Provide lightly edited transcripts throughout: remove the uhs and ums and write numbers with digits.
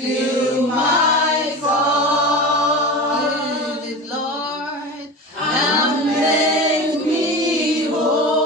Fill my cup with Lord and make me whole.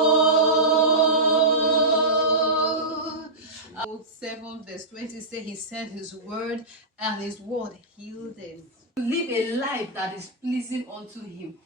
7 verse 20 says he sent his word and his word healed them. Live a life that is pleasing unto him,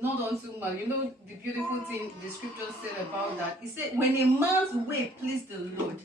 not unto man. You know the beautiful thing the scripture said about that? It said when a man's way please the Lord,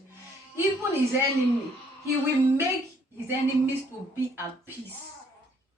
even his enemy, he will make his enemies to be at peace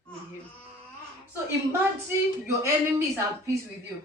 with him. So imagine your enemy is at peace with you,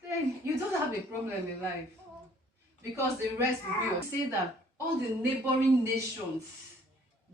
then you don't have a problem in life, because the rest will say that all the neighboring nations,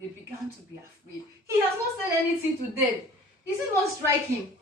they began to be afraid. He has not said anything to them. Is it not striking?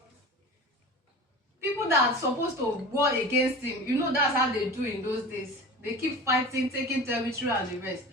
People that are supposed to war against him, you know that's how they do in those days. They keep fighting, taking territory and the rest.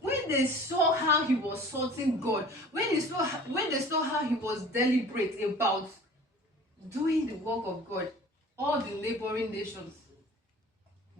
When they saw how he was sorting God, when they saw how he was deliberate about doing the work of God, all the neighboring nations,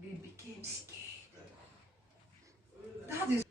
they became scared. That is.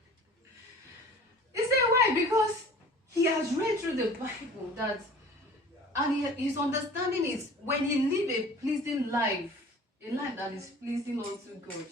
He said why? Because he has read through the Bible that, and his understanding is when he live a pleasing life, a life that is pleasing unto God,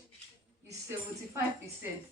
is 75%.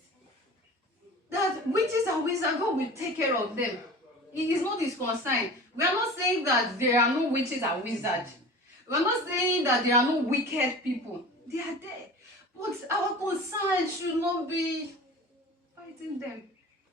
That witches and wizards, God will take care of them. It is not his concern. We are not saying that there are no witches and wizards. We are not saying that there are no wicked people. They are there. But our concern should not be fighting them.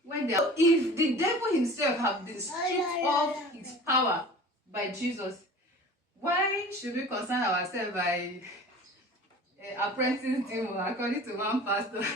When they are, if the devil himself have been stripped of his power by Jesus, why should we concern ourselves by apprentice demon, according to one pastor?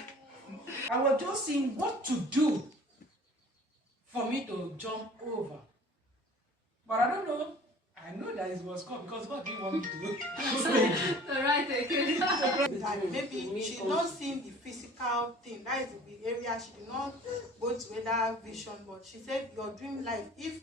I was just seeing what to do for me to jump over, but I don't know. I know that it was God because God didn't want me to go. Right, okay. Maybe she did not see the physical thing. That is the area she did not go to that vision. But she said your dream life, if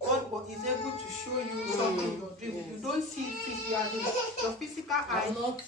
God is able to show you something in your dream, you don't see it physically. Your physical eye,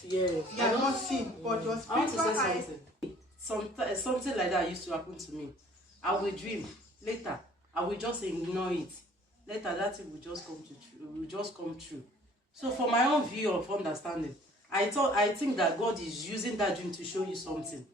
you are not seen, but your spiritual eye. Something like that used to happen to me. I will dream later. I will just ignore it. Later, that thing will just come true. So, for my own view of understanding, I think that God is using that dream to show you something.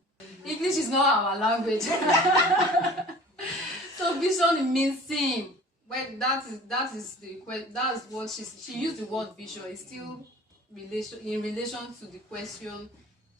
English is not our language. So vision means seeing. Well, that's what she used the word vision. It's still in relation to the question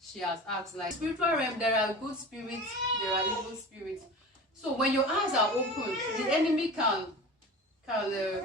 she has asked. Like spiritual realm, there are good spirits, there are evil spirits. So when your eyes are open, the enemy can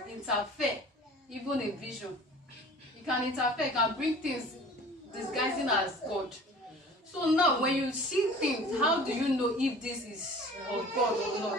interfere, even in vision. He can interfere, can bring things disguising as God. So now when you see things, how do you know if this is of God or not?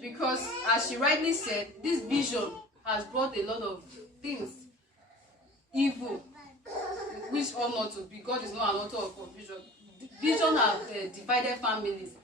Because as she rightly said, this vision has brought a lot of things, evil, which ought not to be. God is not an author of confusion. Vision have divided families,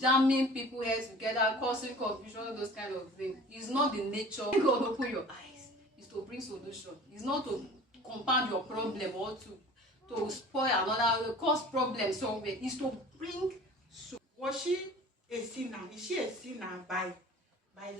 jamming people heads together, causing confusion, those kind of things. It's not the nature. God open your eyes is to bring solution. It's not to compound your problem or to spoil another, cause problems somewhere. It's to bring. Was she a sinner? Is she a sinner by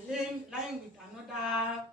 lying with another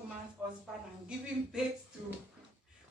woman's husband and giving birth to?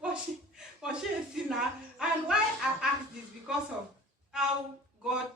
Was she a sinner? And why I ask this, because of how God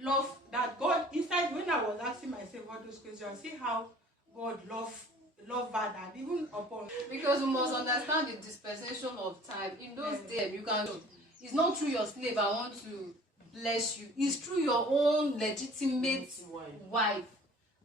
love, that God inside, when I was asking myself all those questions, see how God love her, that even upon, because we must understand the dispensation of time. In those days, you can, it's not through your slave I want to bless you, it's through your own legitimate wife.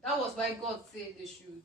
That was why God said they should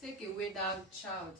take away that child.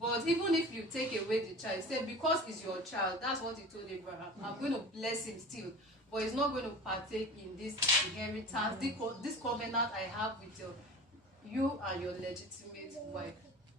But even if you take away the child, he said because it's your child, that's what he told Abraham, I'm going to bless him still, but he's not going to partake in this inheritance, this covenant I have with you and your legitimate wife.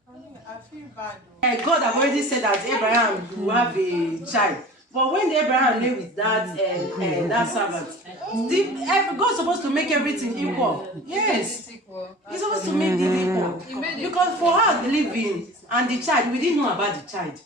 I feel bad. God have already said that Abraham will have a child. But when Abraham lay with that servant, God's supposed to make everything equal. Yes. He's supposed to make it equal. Because for her living and the child, we didn't know about the child.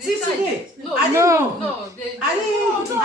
See today. No, I didn't no, know. no. They, I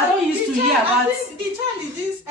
don't used to hear I about. think the child is this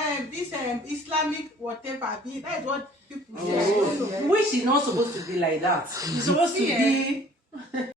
Islamic whatever. That's what people say. I Oh, don't know. which is not supposed to be like that. It's supposed to be